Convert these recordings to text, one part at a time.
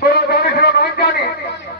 তোরা জানিস না আমি জানি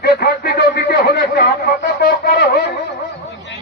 যে শান্তি দিতে হলে আত্মাটা দরকার হয়।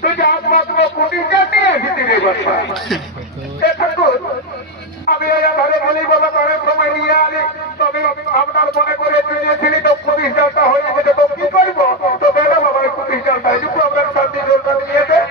তুই যে আত্মাত্র পুটিটা নিয়ে এসেছি রে বাচ্চা। আমি ভালো ভালোই বলা তারে সময় নিয়ে আনি, তবে আপনার মনে করে দিয়েছিলি তো প্রতিষ্ঠানটা হয়ে গেছে, তো কি করবো? তো ম্যাডাম আমার প্রতিষ্ঠানটা একটু আপনার শান্তি জলটা নিয়ে দেয়।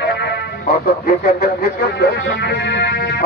ঠিক আছে ঠিক আছে,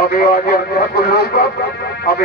আমি আজ ঠাকুর রইবাম, আমি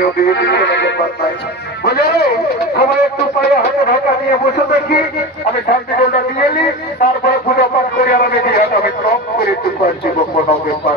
সবাই একটু পায়ে হাতে ঢাকা নিয়ে বসে দেখি, আমি শান্তি জলটা দিয়ে নি, তারপরে পূজা পাঠ করি আর আমি দিয়ে আমি ক্রম করে একটু পাচ্ছি কোনো ব্যাপার।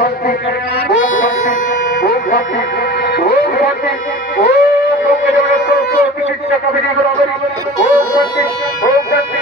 শান্তি ওম শান্তি ওম শান্তি ওম শান্তি ওম চিকিৎসা কাবিনী বরাবরি ওম শান্তি ওম শান্তি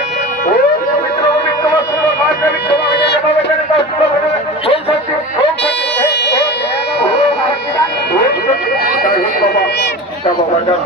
ওম পবিত্র পবিত্র ওম শান্তি ওম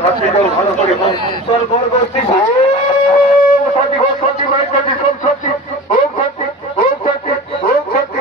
শান্তি ভালো করে তোর গর্ব শান্তি ওম শান্তি মায়ের শান্তি ওম শান্তি ওম শান্তি ওম শান্তি ওম শান্তি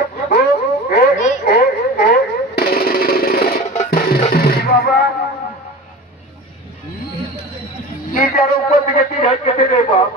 উপর দিকে কি হয়েছে রে বাপ?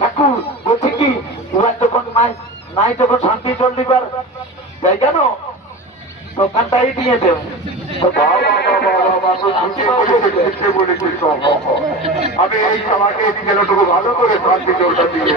ঠাকুর বলছি কি তোমার যখন নাই যখন শান্তি জল দিবার তাই কেন দোকানটাই দিয়ে দেব। আমি এই সমাজে যেটুকু ভালো করে শান্তি জলটা দিয়ে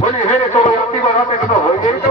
বলি হেরে তোমার অতি বাড়াতে কোনো হয়ে গেল তো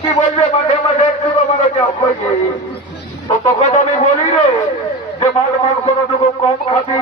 কি বলবে মাঝে মাঝে একটু আমার হয়ে গেই তো তখন আমি বলি রে যে মাঝ মাংসটুকু কম খাবি,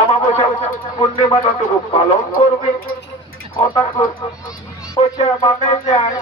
আমার বসে পূর্ণিমাটাটুকু পালন করবি। কথা মানে যায়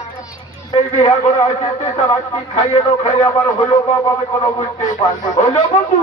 এই বিহা করে আসিস তারা কি খাইয়ে নো খাইয়ে আমার হইলো বাপ আমি কোনো বুঝতেই পারিনি। হইলো বাবু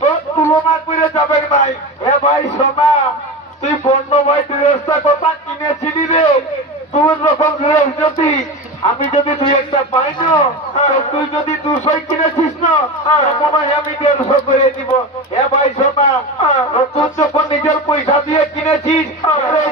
তোর তুলনা করে যাবে নাই। হে ভাই সোনা, তুই বন্য ভাই ড্রেসটা কথা কিনেছিলি রে, তোর রকম ড্রেস যদি আমি যদি তুই একটা পাই না, তুই যদি 200 কিনেছিস না মনে হয় আমি 150 করে দিব। হে ভাই সোনা, তুই যখন নিজের পয়সা দিয়ে কিনেছিস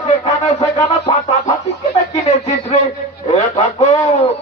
যেখানে সেখানে ফাটাফাটি কিনে কিনেছিস রে। হে ঠাকুর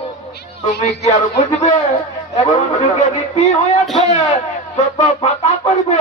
তুমি কি আর বুঝবে? এখন যুগে রীতি হয়েছে, যত ফাটা করবে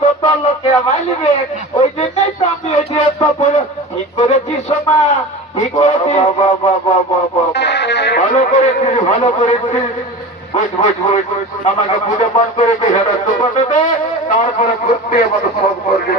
তত লোকে মাইলবে। ওই জন্যই তো আমি এই ড্রেসটা পরে ঠিক করেছি সোনা, ঠিক করেছি। ভালো করেছিস ভালো করেছিস। আমাকে পূজা পাঠ করে বেহারা দোকানে দে, তারপরে ঘুরতে আমাদের সব করবে।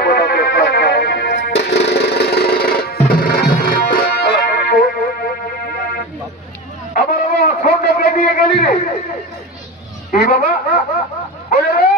আমার বাবা সঙ্গে বেরিয়ে গেলি রে কি বাবা বলে রে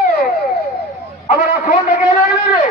আমার সঙ্গে গেলে রে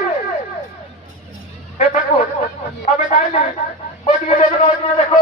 আমি যাইনি। ওইদিকে দেখো ওইদিকে দেখো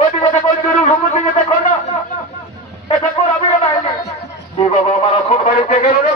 ওইদিকে দেখো ঘুমুর দিকে দেখো না এটা কর আমিও যাইনি। কি বাবা আমার এখন বাড়িতে গেল রে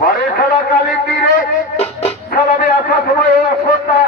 বাড়ি ছাড়া কালী তীরে সালামে আসার সময় আসনটা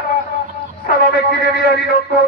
সালামে কিনে নিয়ে আনি নতুন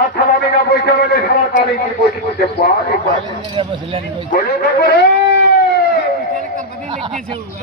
আর সালামে না পয়সা বলে সারা কালী কি বসে বসে বলে দেখো রে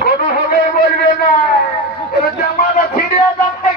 কোনো হবে বলবে না এটা জামাটা ছিঁড়ে যাচ্ছে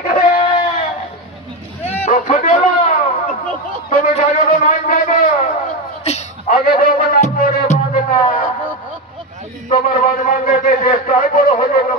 তুমি যাই নাই যাবে আগে যাবো না পরে বাঁধে না তোমার বাদ মানবে দেশটাই বড় হয়ে গেল।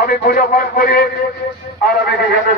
আমি পূজা পাঠ করি আর আমি এখানে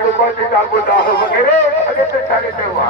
ছাড়ি দেওয়া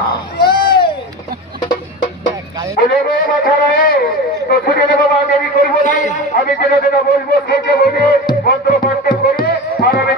দেরি করবো না। আমি যেটা যেটা বলবো সেটা বলি মন্ত্র পাঠ করে আর আমি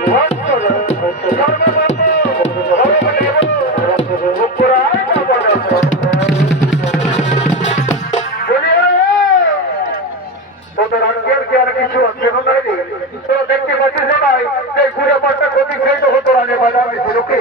মহাদেব একটা ক্ষতি সেই তো হতো আগে বাজাবে লোকে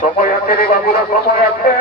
সময় আছে রে বাবুরা সময় আছে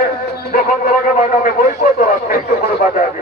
যখন তোমাকে বাজাবে বলবো তোরা সেই তো করে বাজাবি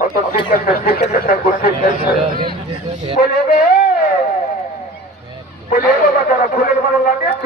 অত ঠিক আছে করতে বলে বাবা তারা ফুলের মালা লাগিয়েছ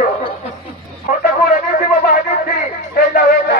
হঠাৎ করে এনেছি বাবা এনেছি এই না এই না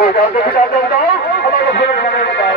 ওইটাও দেখি দাও দাও আমাকে ফুলের মালা দাও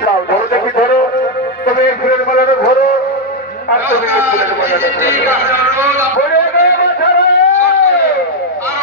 দাও ধরো দেখি ধরো তুমি এই ফুলের মালাটা ধরো আর তুমি এই ফুলের মালাটা বলে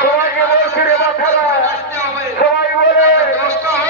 সবাইকে বলছি রে বাচ্চারা সবাই বলে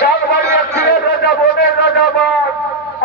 ডাকবাড়িয়া ছিলেন রাজা বনের রাজা বাদ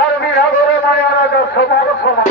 আর বিহাগরে মায়া রাজা সমান সমান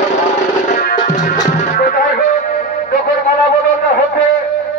যখন মালা বদলটা হবে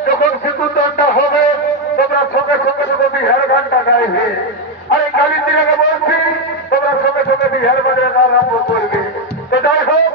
যখন সিঁদুরদানটা হবে তোমরা সঙ্গে সঙ্গে তোকে বিহার গানটা গাইবে আর এই কালী দিনাকে বলছি তোমরা সঙ্গে সঙ্গে বিহার বাজারে আরম্ভ করবে তো যাই হোক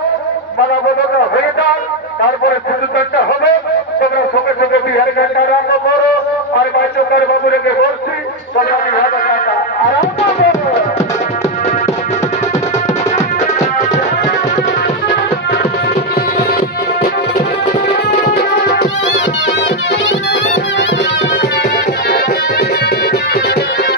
মালা বদলটা হয়ে যান তারপরে সিঁদুরদানটা হবে তোমরা সঙ্গে সঙ্গে বিহার গানটা আরম্ভ করো আর বাচ্চাকার বাবুরেকে বলছি তোমরা বিহার গানটা আরম্ভ করো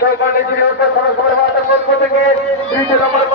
সেইখানে গিয়ে সরাসরি পক্ষ থেকে 3 নম্বর